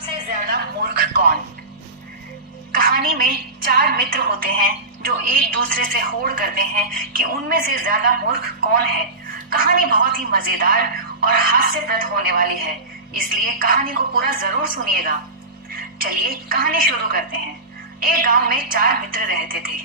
सबसे ज्यादा मूर्ख कौन। कहानी में चार मित्र होते हैं जो एक दूसरे से होड़ करते हैं कि उनमें से ज्यादा मूर्ख कौन है। कहानी बहुत ही मजेदार और हास्यप्रद होने वाली है, इसलिए कहानी को पूरा जरूर सुनिएगा। चलिए कहानी शुरू करते हैं। एक गांव में चार मित्र रहते थे।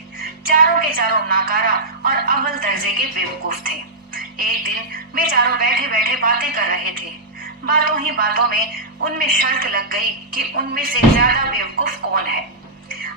चारों के चारों नाकारा और अव्वल दर्जे के बेवकूफ थे। एक दिन वे चारों बैठे बैठे बातें कर रहे थे। बातों ही बातों में उनमें शर्त लग गई कि उनमें से ज्यादा बेवकूफ कौन है।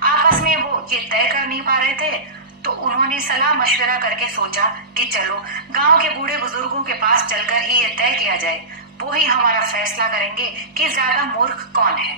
आपस में वो ये तय कर नहीं पा रहे थे, तो उन्होंने सलाह मशवरा करके सोचा कि चलो गांव के बूढ़े बुजुर्गों के पास चलकर ही ये तय किया जाए, वो ही हमारा फैसला करेंगे कि ज्यादा मूर्ख कौन है।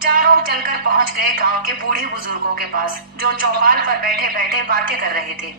चारों चलकर पहुंच गए गांव के बूढ़े बुजुर्गों के पास, जो चौपाल पर बैठे बैठे बातें कर रहे थे।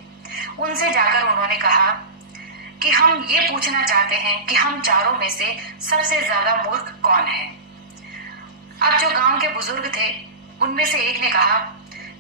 उनसे जाकर उन्होंने कहा कि हम ये पूछना चाहते हैं कि हम चारों में से सबसे ज्यादा मूर्ख कौन है। अब जो गांव के बुजुर्ग थे, उनमें से एक ने कहा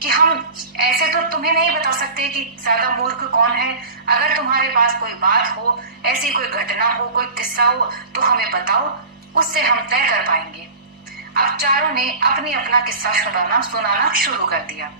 कि हम ऐसे तो तुम्हें नहीं बता सकते कि ज्यादा मूर्ख कौन है। अगर तुम्हारे पास कोई बात हो, ऐसी कोई घटना हो, कोई किस्सा हो, तो हमें बताओ, उससे हम तय कर पाएंगे। अब चारों ने अपनी अपना किस्सा सुनाना शुरू कर दिया।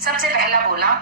सबसे पहला बोला,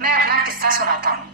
मैं अपना किस्सा सुनाता हूँ।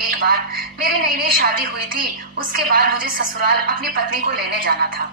एक बार मेरी नई नई शादी हुई थी। उसके बाद मुझे ससुराल अपनी पत्नी को लेने जाना था।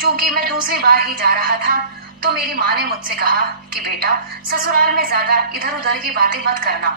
चूंकि मैं दूसरी बार ही जा रहा था, तो मेरी माँ ने मुझसे कहा कि बेटा, ससुराल में ज्यादा इधर उधर की बातें मत करना,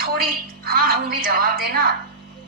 थोड़ी हाँ हूँ में जवाब देना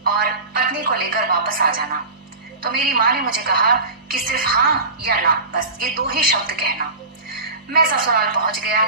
और पत्नी को लेकर वापस आ जाना। तो मेरी माँ ने मुझे कहा कि सिर्फ हाँ या ना, बस ये दो ही शब्द कहना। मैं ससुराल पहुंच गया।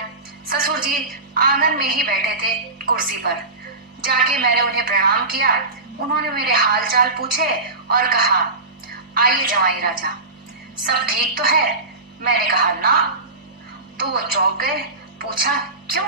ससुर जी आंगन में ही बैठे थे कुर्सी पर। जाके मैंने उन्हें प्रणाम किया। उन्होंने मेरे हाल चाल पूछे और कहा, आइए जमाई राजा, सब ठीक तो है? मैंने कहा ना। तो वो चौंक गए। पूछा, क्यों,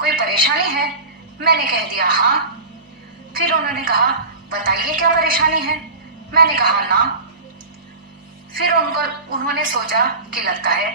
कोई परेशानी है? मैंने कह दिया हाँ। फिर उन्होंने कहा, बताइए क्या परेशानी है? मैंने कहा ना। फिर उन्होंने सोचा कि लगता है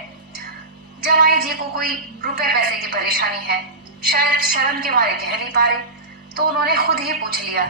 जमाई जी को कोई रुपए पैसे की परेशानी है, शायद शर्म के मारे कह नहीं पा रहे। तो उन्होंने खुद ही पूछ लिया,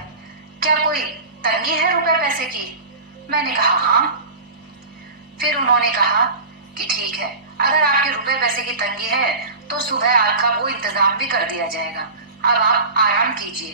क्या कोई तंगी है रुपए पैसे की? मैंने कहा हाँ। फिर उन्होंने कहा कि ठीक है, अगर आपके रुपए पैसे की तंगी है तो सुबह आपका वो इंतजाम भी कर दिया जाएगा। अब आप आराम कीजिए,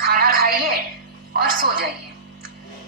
खाना खाइए और सो जाइए,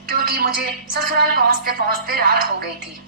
क्योंकि मुझे ससुराल पहुंचते पहुंचते रात हो गई थी।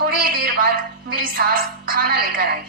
थोड़ी देर बाद मेरी सास खाना लेकर आई।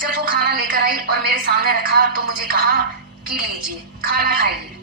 जब वो खाना लेकर आई और मेरे सामने रखा, तो मुझे कहा कि लीजिए खाना खाइए।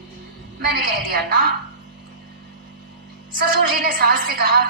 मैंने कह दिया ना। ससुर जी ने सास से कहा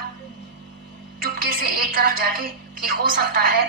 चुपके से एक तरफ जाके कि हो सकता है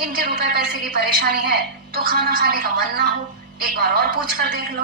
इनके रुपए पैसे की परेशानी है तो खाना खाने का मन ना हो, एक बार और पूछ कर देख लो।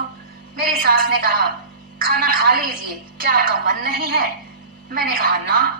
मेरी सास ने कहा, खाना खा लीजिए, क्या आपका मन नहीं है? मैंने कहा ना।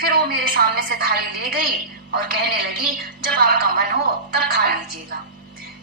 फिर वो मेरे सामने से थाली ले गई और कहने लगी, जब आपका मन हो तब खा लीजिएगा।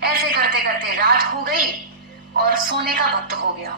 ऐसे करते करते रात हो गई और सोने का वक्त हो गया।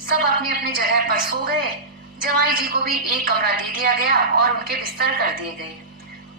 सब अपनी अपनी जगह पर सो गए। जमाई जी को भी एक कमरा दे दिया गया और उनके बिस्तर कर दिए गए।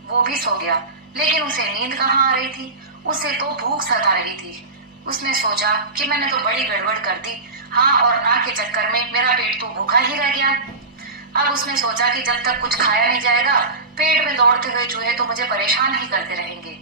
वो भी सो गया, लेकिन उसे नींद कहाँ आ रही थी, उसे तो भूख सता रही थी। उसने सोचा कि मैंने तो बड़ी गड़बड़ कर दी, हाँ और ना के चक्कर में मेरा पेट तो भूखा ही रह गया। अब उसने सोचा कि जब तक कुछ खाया नहीं जाएगा, पेट में दौड़ते हुए चूहे तो मुझे परेशान ही करते रहेंगे।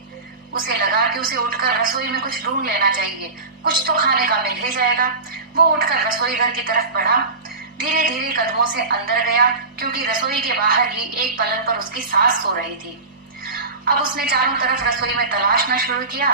उसे लगा कि उसे उठकर रसोई में कुछ ढूंढ लेना चाहिए, कुछ तो खाने का मिल ही जाएगा। वो उठकर रसोई घर की तरफ बढ़ा। धीरे धीरे कदमों से अंदर गया, क्योंकि रसोई के बाहर ही एक पलंग पर उसकी सास सो रही थी। अब उसने चारों तरफ रसोई में तलाशना शुरू किया,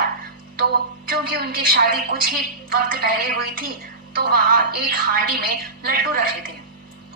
तो क्योंकि उनकी शादी कुछ ही वक्त पहले हुई थी, तो वहां एक हांडी में लड्डू रखे थे।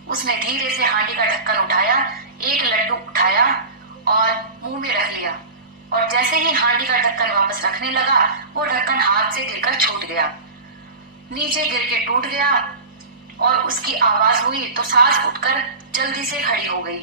उसने धीरे से हांडी का ढक्कन उठाया, एक लड्डू उठाया और मुंह में रख लिया, और जैसे ही हांडी का ढक्कन वापस रखने लगा, वो ढक्कन हाथ से गिरकर छूट गया, नीचे गिर के टूट गया। और उसकी आवाज हुई तो सास उठकर जल्दी से खड़ी हो गई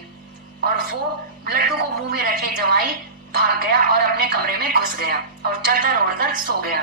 और वो लड्डू को मुंह में रखे जमाई भाग गया और अपने कमरे में घुस गया और चादर ओढ़कर सो गया।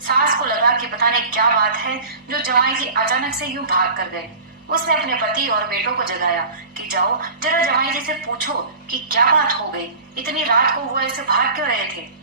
सास को लगा कि पता नहीं क्या बात है जो जमाई जी अचानक से यूं भाग कर गए। उसने अपने पति और बेटों को जगाया कि जाओ जरा जमाई जी से पूछो कि क्या बात हो गई, इतनी रात को वो ऐसे भाग क्यों रहे थे।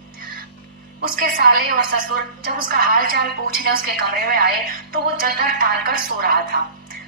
उसके साले और ससुर जब उसका हाल चाल पूछने उसके कमरे में आए, तो वो चादर तान कर सो रहा था।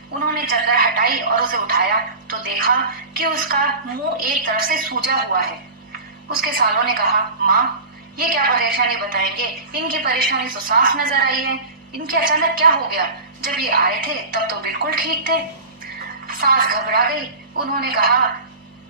उन्होंने चादर हटाई और उसे उठाया तो देखा कि उसका मुंह एक तरफ से सूजा हुआ है। उसके सालों ने कहा, माँ, ये क्या परेशानी बताएंगे? इनकी परेशानी तो साफ नजर आई है। इनके अचानक क्या हो गया? जब ये आए थे तब तो बिल्कुल ठीक थे। सास घबरा गई। उन्होंने कहा,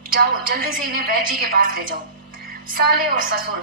जाओ जल्दी से इन्हें वैद्य जी के पास ले जाओ। साले और ससुर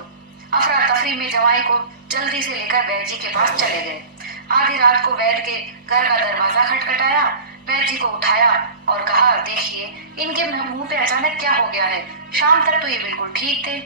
अफरा तफरी में जवाई को जल्दी से लेकर वैद्य जी के पास चले गए। आधी रात को वैद्य के घर का दरवाजा खटखटाया। वैद्य जी को उठाया और कहा, देखिए इनके मुंह पे अचानक क्या हो गया है? शाम तक तो ये बिल्कुल ठीक थे।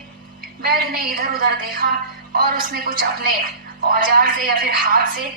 वैद्य ने इधर उधर देखा और उसने कुछ अपने औजार से या फिर हाथ से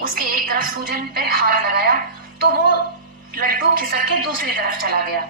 उसके एक तरफ सूजन पे हाथ लगाया तो वो लड्डू खिसक के दूसरी तरफ चला गया।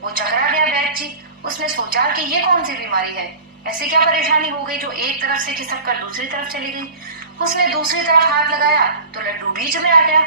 वो चकरा गया वैद्य जी। उसने सोचा कि ये कौन सी बीमारी है? ऐसी क्या परेशानी हो गई जो एक तरफ से खिसक कर दूसरी तरफ चली गई? उसने दूसरी तरफ हाथ लगाया तो लड्डू बीच में आ गया।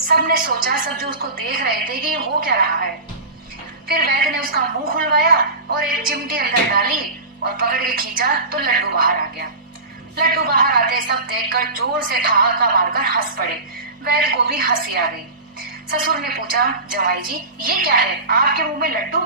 सबने सोचा, सब जो उसको देख रहे थे, कि ये हो क्या रहा है। फिर वैद्य ने उसका मुंह खुलवाया और एक चिमटी अंदर डाली और पकड़ के खींचा तो लड्डू बाहर आ गया। लड्डू बाहर आते सब देखकर जोर से ठहाका मारकर हंस पड़े। वैद्य को भी हंसी आ गई। ससुर ने पूछा, जवाई जी ये क्या है, आपके मुंह में लड्डू?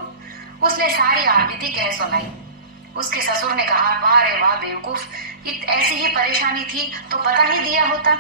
उसने सारी आपबीती कह सुनाई। उसके ससुर ने कहा, वाह रे वाह बेवकूफ, ऐसी ही परेशानी थी तो पता ही दिया होता।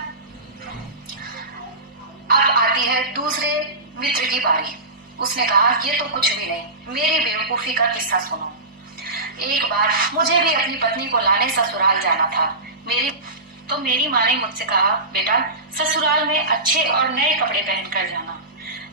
अब आती है दूसरे मित्र की बारी। उसने कहा, ये तो कुछ भी नहीं, मेरी बेवकूफी का किस्सा सुनो। एक बार मुझे भी अपनी पत्नी को लाने ससुराल जाना था। मेरी माँ ने मुझसे कहा, बेटा ससुराल में अच्छे और नए कपड़े पहनकर जाना।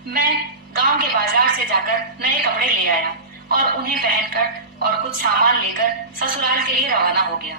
मैं गांव के बाजार से जाकर नए कपड़े ले आया और उन्हें पहनकर और कुछ सामान लेकर ससुराल के लिए रवाना हो गया।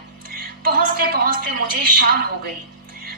पहुंचते पहुंचते मुझे शाम हो गई।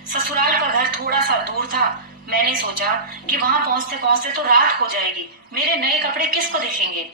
ससुराल का घर थोड़ा सा दूर था। मैंने सोचा कि वहां पहुंचते पहुंचते तो रात हो जाएगी, मेरे नए कपड़े किसको दिखेंगे।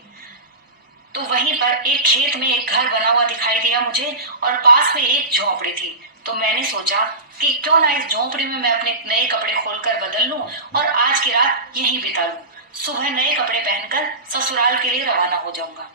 तो वहीं पर एक खेत में एक घर बना हुआ दिखाई दिया मुझे और पास में एक झोंपड़ी थी। तो मैंने सोचा कि क्यों ना इस झोंपड़ी में मैं अपने नए कपड़े खोलकर बदल लूं और आज की रात यहीं बिता लूं। सुबह नए कपड़े पहनकर ससुराल के लिए रवाना हो जाऊंगा।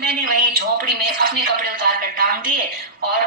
मैंने वहीं झोंपड़ी में अपने कपड़े उतार कर टांग दिए और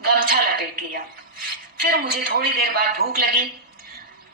गमछा लपेट लिया। फिर मुझे थोड़ी देर बाद भूख लगी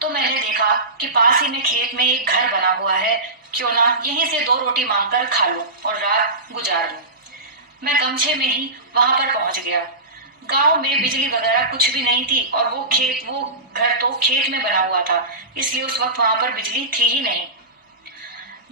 तो मैंने देखा कि पास ही में खेत में एक घर बना हुआ है, क्यों ना यहीं से 2 रोटी मांगकर खा लूं और रात गुजार लूं। मैं गमछे में ही वहां पर पहुंच गया। गांव में बिजली वगैरह कुछ भी नहीं थी और वो घर तो खेत में बना हुआ था, इसलिए उस वक्त वहां पर बिजली थी ही नहीं।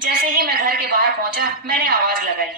जैसे ही मैं घर के बाहर पहुंचा मैंने आवाज लगाई,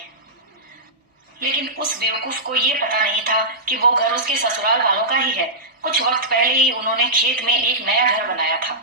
लेकिन उस बेवकूफ को ये पता नहीं था कि वो घर उसके ससुराल वालों का ही है। कुछ वक्त पहले ही उन्होंने खेत में एक नया घर बनाया था।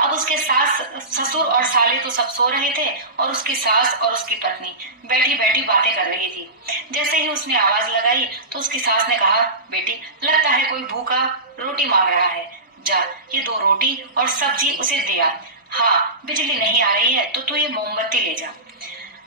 अब उसके सास ससुर और साले तो सब सो रहे थे और उसकी सास और उसकी पत्नी बैठी बैठी बातें कर रही थी। जैसे ही उसने आवाज लगाई तो उसकी सास ने कहा, बेटी लगता है कोई भूखा रोटी मांग रहा है, जा ये 2 रोटी और सब्जी उसे दे आ। हाँ बिजली नहीं आ रही है तो तू ये मोमबत्ती ले जा।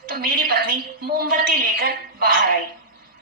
तो मेरी पत्नी मोमबत्ती लेकर बाहर आई।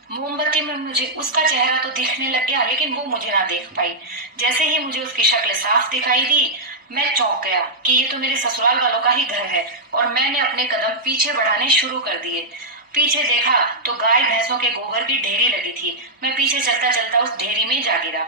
मोमबत्ती में मुझे उसका चेहरा तो दिखने लग गया, लेकिन वो मुझे ना देख पाई। जैसे ही मुझे उसकी शक्ल साफ दिखाई दी मैं चौंक गया कि ये तो मेरे ससुराल वालों का ही घर है और मैंने अपने कदम पीछे बढ़ाने शुरू कर दिए। पीछे देखा तो गाय भैंसों के गोबर की ढेरी लगी थी। मैं पीछे चलता चलता उस ढेरी में जा गिरा।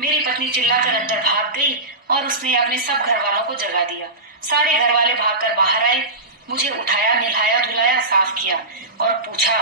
मेरी पत्नी चिल्लाकर अंदर भाग गई और उसने अपने सब घर वालों को जगा दिया। सारे घर वाले भागकर बाहर आए, मुझे उठाया, नहलाया धुलाया, साफ किया और पूछा,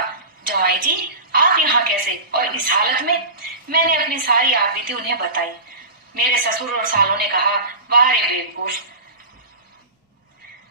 जवाई जी आप यहाँ कैसे और इस हालत में? मैंने अपनी सारी आपबीती उन्हें बताई। मेरे ससुर और सालों ने कहा, वाह रे बेवकूफ,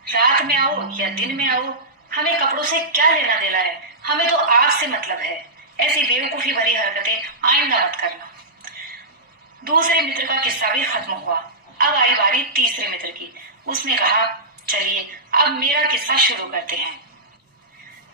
रात में आओ या दिन में आओ, हमें कपड़ों से क्या लेना देना है, हमें तो आपसे मतलब है। ऐसी बेवकूफी भरी हरकतें आइंदा मत करना। दूसरे मित्र का किस्सा भी खत्म हुआ। अब आई बारी तीसरे मित्र की। उसने कहा, चलिए अब मेरा किस्सा शुरू करते हैं।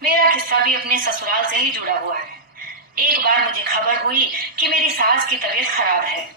मेरा किस्सा भी अपने ससुराल से ही जुड़ा हुआ है। एक बार मुझे खबर हुई कि मेरी सास की तबीयत खराब है,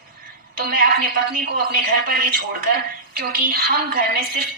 तो मैं अपनी पत्नी को अपने घर पर ही छोड़कर, क्योंकि हम घर में सिर्फ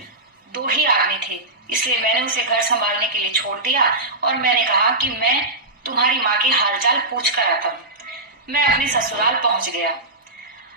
2 ही आदमी थे, इसलिए मैंने उसे घर संभालने के लिए छोड़ दिया और मैंने कहा कि मैं तुम्हारी माँ के हालचाल पूछ कर आता हूँ। मैं अपने ससुराल पहुंच गया।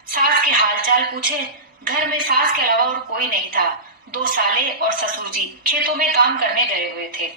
सास के हालचाल पूछे। घर में सास के अलावा और कोई नहीं था। 2 साले और ससुर जी खेतों में काम करने गए हुए थे।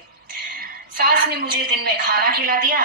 सास ने मुझे दिन में खाना खिला दिया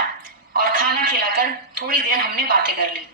और खाना खिलाकर थोड़ी देर हमने बातें कर ली।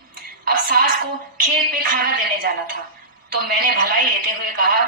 अब सास को खेत पे खाना देने जाना था, तो मैंने भलाई लेते हुए कहा,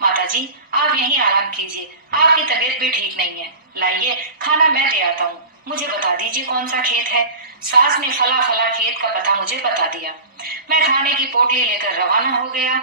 माताजी, आप यहीं आराम कीजिए, आपकी तबीयत भी ठीक नहीं है। लाइए खाना मैं दे आता हूँ। मुझे बता दीजिए कौन सा खेत है। सास ने फला फला खेत का पता मुझे बता दिया। मैं खाने की पोटली लेकर रवाना हो गया।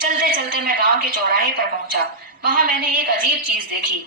चलते चलते मैं गांव के चौराहे पर पहुंचा। वहां मैंने एक अजीब चीज देखी।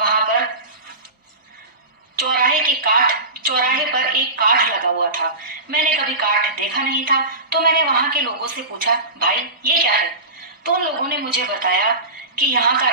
वहां पर चौराहे पर एक काठ लगा हुआ था। मैंने कभी काठ देखा नहीं था, तो मैंने वहां के लोगों से पूछा, भाई ये क्या है? तो उन लोगों ने मुझे बताया कि यहाँ का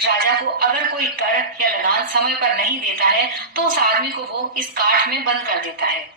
राजा को अगर कोई कर या लगान समय पर नहीं देता है तो उस आदमी को वो इस काठ में बंद कर देता है।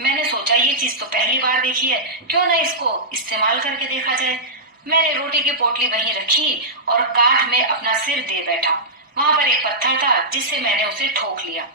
मैंने सोचा ये चीज तो पहली बार देखी है, क्यों ना इसको इस्तेमाल करके देखा जाए। मैंने रोटी की पोटली वहीं रखी और काठ में अपना सिर दे बैठा। वहां पर एक पत्थर था जिससे मैंने उसे ठोक लिया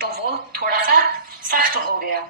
तो वो थोड़ा सा सख्त हो गया।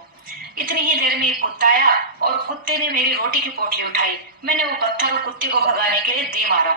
इतनी ही देर में एक कुत्ता आया और कुत्ते ने मेरी रोटी की पोटली उठाई। मैंने वो पत्थर कुत्ते को भगाने के लिए दे मारा,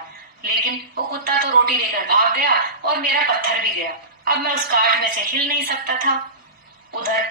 लेकिन वो कुत्ता तो रोटी लेकर भाग गया और मेरा पत्थर भी गया। अब मैं उस काठ में से हिल नहीं सकता था। उधर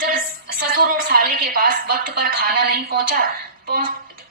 जब ससुर और साले के पास वक्त पर खाना नहीं पहुंचा,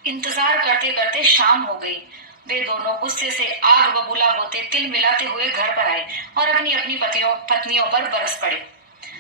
इंतजार करते करते शाम हो गई। वे दोनों गुस्से से आग बबूला होते तिल मिलाते हुए घर पर आए और अपनी अपनी पत्नियों पर बरस पड़े।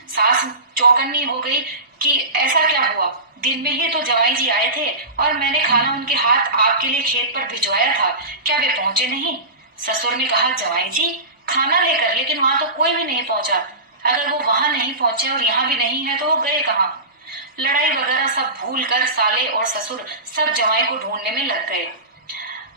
सास चौकन्नी हो गई कि ऐसा क्या हुआ? दिन में ही तो जवाई जी आए थे और मैंने खाना उनके हाथ आपके लिए खेत पर भिजवाया था, क्या वे पहुंचे नहीं? ससुर ने कहा, जवाई जी खाना लेकर, लेकिन वहां तो कोई भी नहीं पहुंचा। अगर वो वहां नहीं पहुंचे और यहाँ भी नहीं है तो वो गए कहाँ? लड़ाई वगैरह सब भूल कर साले और ससुर सब जवाई को ढूंढने में लग गए।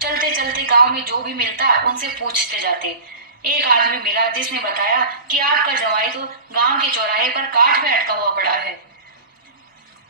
चलते चलते गांव में जो भी मिलता उनसे पूछते जाते। एक आदमी मिला जिसने बताया कि आपका जवाई तो गांव के चौराहे पर काठ में अटका हुआ पड़ा है।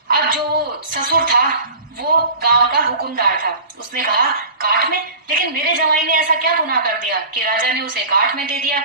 अब जो ससुर था वो गांव का हुकुमदार था। उसने कहा, काठ में? लेकिन मेरे जवाई ने ऐसा क्या गुनाह कर दिया कि राजा ने उसे काठ में दे दिया?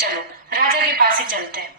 चलो राजा के पास ही चलते हैं।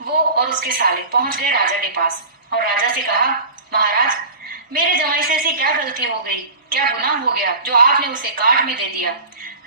वो और उसके साले पहुंच गए राजा के पास और राजा से कहा, महाराज मेरे जवाई से ऐसी क्या गलती हो गई, क्या गुनाह हो गया जो आपने उसे काठ में दे दिया?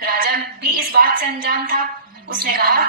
राजा भी इस बात से अनजान था। उसने कहा,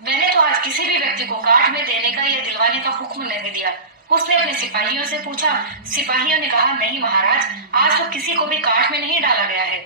मैंने तो आज किसी भी व्यक्ति को काठ में देने का या दिलवाने का हुक्म नहीं दिया। उसने अपने सिपाहियों से पूछा। सिपाहियों ने कहा, नहीं महाराज, आज तो किसी को भी काठ में नहीं डाला गया है।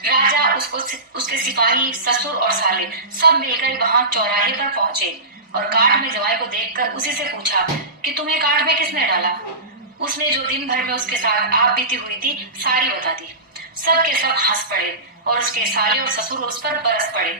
राजा, उसके सिपाही, ससुर और साले सब मिलकर वहां चौराहे पर पहुंचे और काठ में जवाई को देखकर उसी से पूछा कि तुम्हें काठ में किसने डाला? उसने जो दिन भर में उसके साथ आप बीती हुई थी सारी बता दी। सब के सब हंस पड़े और उसके साले और ससुर उस पर बरस पड़े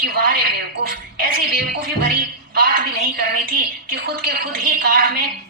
कि वाह रे बेवकूफ, ऐसी बेवकूफी भरी बात भी नहीं करनी थी कि खुद के खुद ही काठ में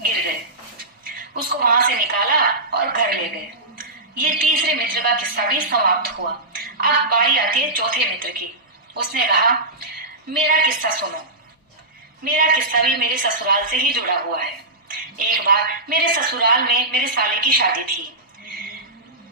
गिर गए। उसको वहां से निकाला और घर ले गए। ये तीसरे मित्र का किस्सा भी समाप्त हुआ। अब बारी आती है चौथे मित्र की। उसने कहा, मेरा किस्सा सुनो। मेरा किस्सा भी मेरे ससुराल से ही जुड़ा हुआ है। एक बार मेरे ससुराल में मेरे साले की शादी थी।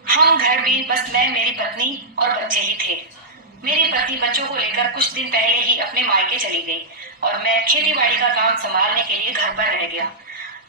हम घर में बस मैं, मेरी पत्नी और बच्चे ही थे। मेरी पत्नी बच्चों को लेकर कुछ दिन पहले ही अपने मायके चली गई और मैं खेती बाड़ी का काम संभालने के लिए घर पर रह गया।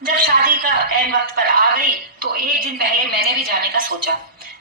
जब शादी का ऐन वक्त पर आ गई तो एक दिन पहले मैंने भी जाने का सोचा।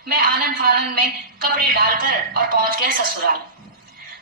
मैं आनन फानन में कपड़े डालकर और पहुंच गया ससुराल।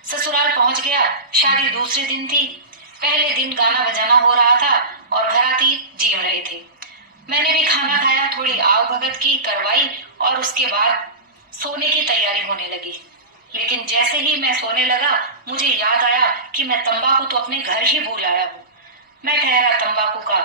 ससुराल पहुंच गया। शादी दूसरे दिन थी। पहले दिन गाना बजाना हो रहा था और घराती जीव रहे थे। मैंने भी खाना खाया, थोड़ी आव भगत की करवाई और उसके बाद सोने की तैयारी होने लगी। लेकिन जैसे ही मैं सोने लगा मुझे याद आया कि मैं तंबाकू तो अपने घर ही भूल आया हूँ। मैं ठहरा तंबाकू का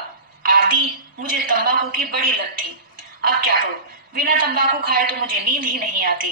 आदी। मुझे तंबाकू की बड़ी लत थी। अब क्या करूं? बिना तंबाकू खाए तो मुझे नींद ही नहीं आती।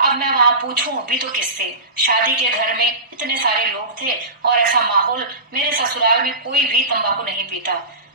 अब मैं वहां पूछूं भी तो किससे? शादी के घर में इतने सारे लोग थे और ऐसा माहौल, मेरे ससुराल में कोई भी तंबाकू नहीं पीता।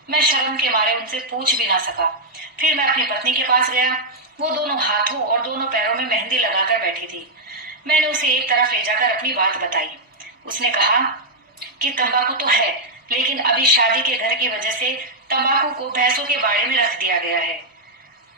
मैं शर्म के मारे उनसे पूछ भी ना सका। फिर मैं अपनी पत्नी के पास गया। वो दोनों हाथों और दोनों पैरों में मेहंदी लगाकर बैठी थी। मैंने उसे एक तरफ ले जाकर अपनी बात बताई। उसने कहा कि तंबाकू तो है, लेकिन अभी शादी के घर की वजह से तंबाकू को भैंसों के बाड़े में रख दिया गया है।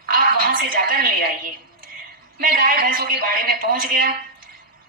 आप वहां से जाकर ले आइए। मैं गाय भैंसों के बाड़े में पहुंच गया।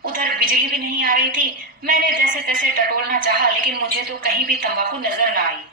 उधर बिजली भी नहीं आ रही थी। मैंने जैसे तैसे टटोलना चाहा, लेकिन मुझे तो कहीं भी तंबाकू नजर न आई।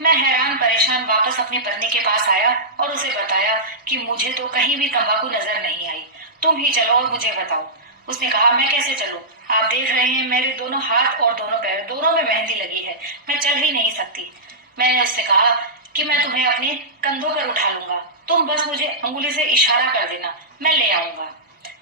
मैं हैरान परेशान वापस अपनी पत्नी के पास आया और उसे बताया कि मुझे तो कहीं भी तंबाकू नजर नहीं आई। तुम ही चलो और मुझे बताओ। उसने कहा, मैं कैसे चलूं? आप देख रहे हैं मेरे दोनों हाथ और दोनों पैर दोनों में मेहंदी लगी है। मैं चल ही नहीं सकती। मैंने उससे कहा कि मैं तुम्हें अपने कंधों पर उठा लूंगा। तुम बस मुझे अंगुली से इशारा कर देना, मैं ले आऊंगा।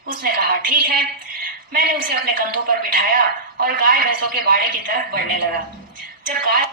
उसने कहा ठीक है। मैंने उसे अपने कंधों पर बिठाया और गाय भैंसों के बाड़े की तरफ बढ़ने लगा। जब गाय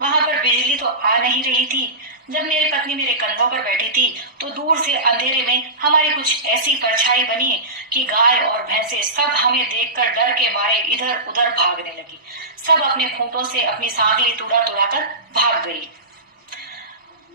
वहां पर बिजली तो आ नहीं रही थी। जब मेरी पत्नी मेरे कंधों पर बैठी थी तो दूर से अंधेरे में हमारी कुछ ऐसी परछाई बनी कि गाय और भैंसे सब हमें देखकर डर के मारे इधर उधर भागने लगी। सब अपने खूंटों से अपनी सांगली तुड़ा तुड़ा कर भाग गई।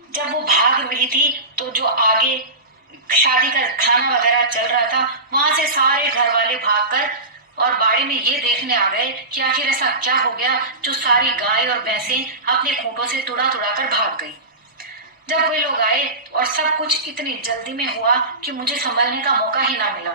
जब वो भाग रही थी तो जो आगे शादी का खाना वगैरह चल रहा था, वहां से सारे घर वाले भागकर और बाड़े में ये देखने आ गए कि आखिर ऐसा क्या हो गया जो सारी गाय और भैंसें अपने खूंटों से तुड़ा तुड़ा कर भाग गई। जब वे लोग आए और सब कुछ इतनी जल्दी में हुआ कि मुझे संभलने का मौका ही ना मिला।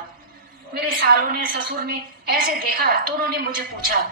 मेरे सालों ने, ससुर ने ऐसे देखा तो उन्होंने मुझे पूछा,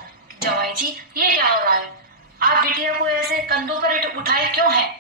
जवाई जी ये क्या हो रहा है, आप बिटिया को ऐसे कंधों पर उठाए क्यों हैं?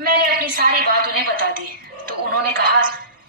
मैंने अपनी सारी बात उन्हें बता दी तो उन्होंने कहा,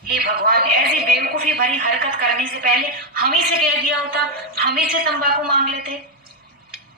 हे भगवान, ऐसी बेवकूफी भरी हरकत करने से पहले हम ही से कह दिया होता, हम ही से तंबाकू मांग लेते।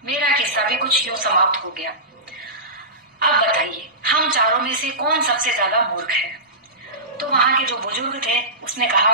मेरा किस्सा भी कुछ यूं समाप्त हो गया। अब बताइए, हम चारों में से कौन सबसे ज्यादा मूर्ख है? तो वहां के जो बुजुर्ग थे उसने कहा,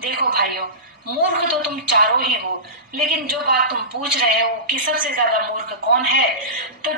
देखो भाइयों, मूर्ख तो तुम चारों ही हो, लेकिन जो बात तुम पूछ रहे हो कि सबसे ज्यादा मूर्ख कौन है, तो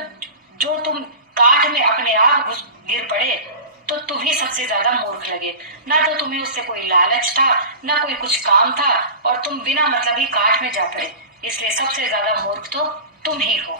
जो तुम काठ में अपने आप गिर पड़े तो तुम ही सबसे ज्यादा मूर्ख लगे। ना तो तुम्हें उससे कोई लालच था, ना कोई कुछ काम था, और तुम बिना मतलब ही काठ में जा पड़े, इसलिए सबसे ज्यादा मूर्ख तो तुम ही हो।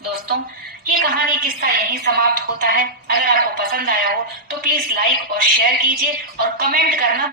दोस्तों, ये कहानी किस्सा यहीं समाप्त होता है। अगर आपको पसंद आया हो तो प्लीज लाइक और शेयर कीजिए और कमेंट करना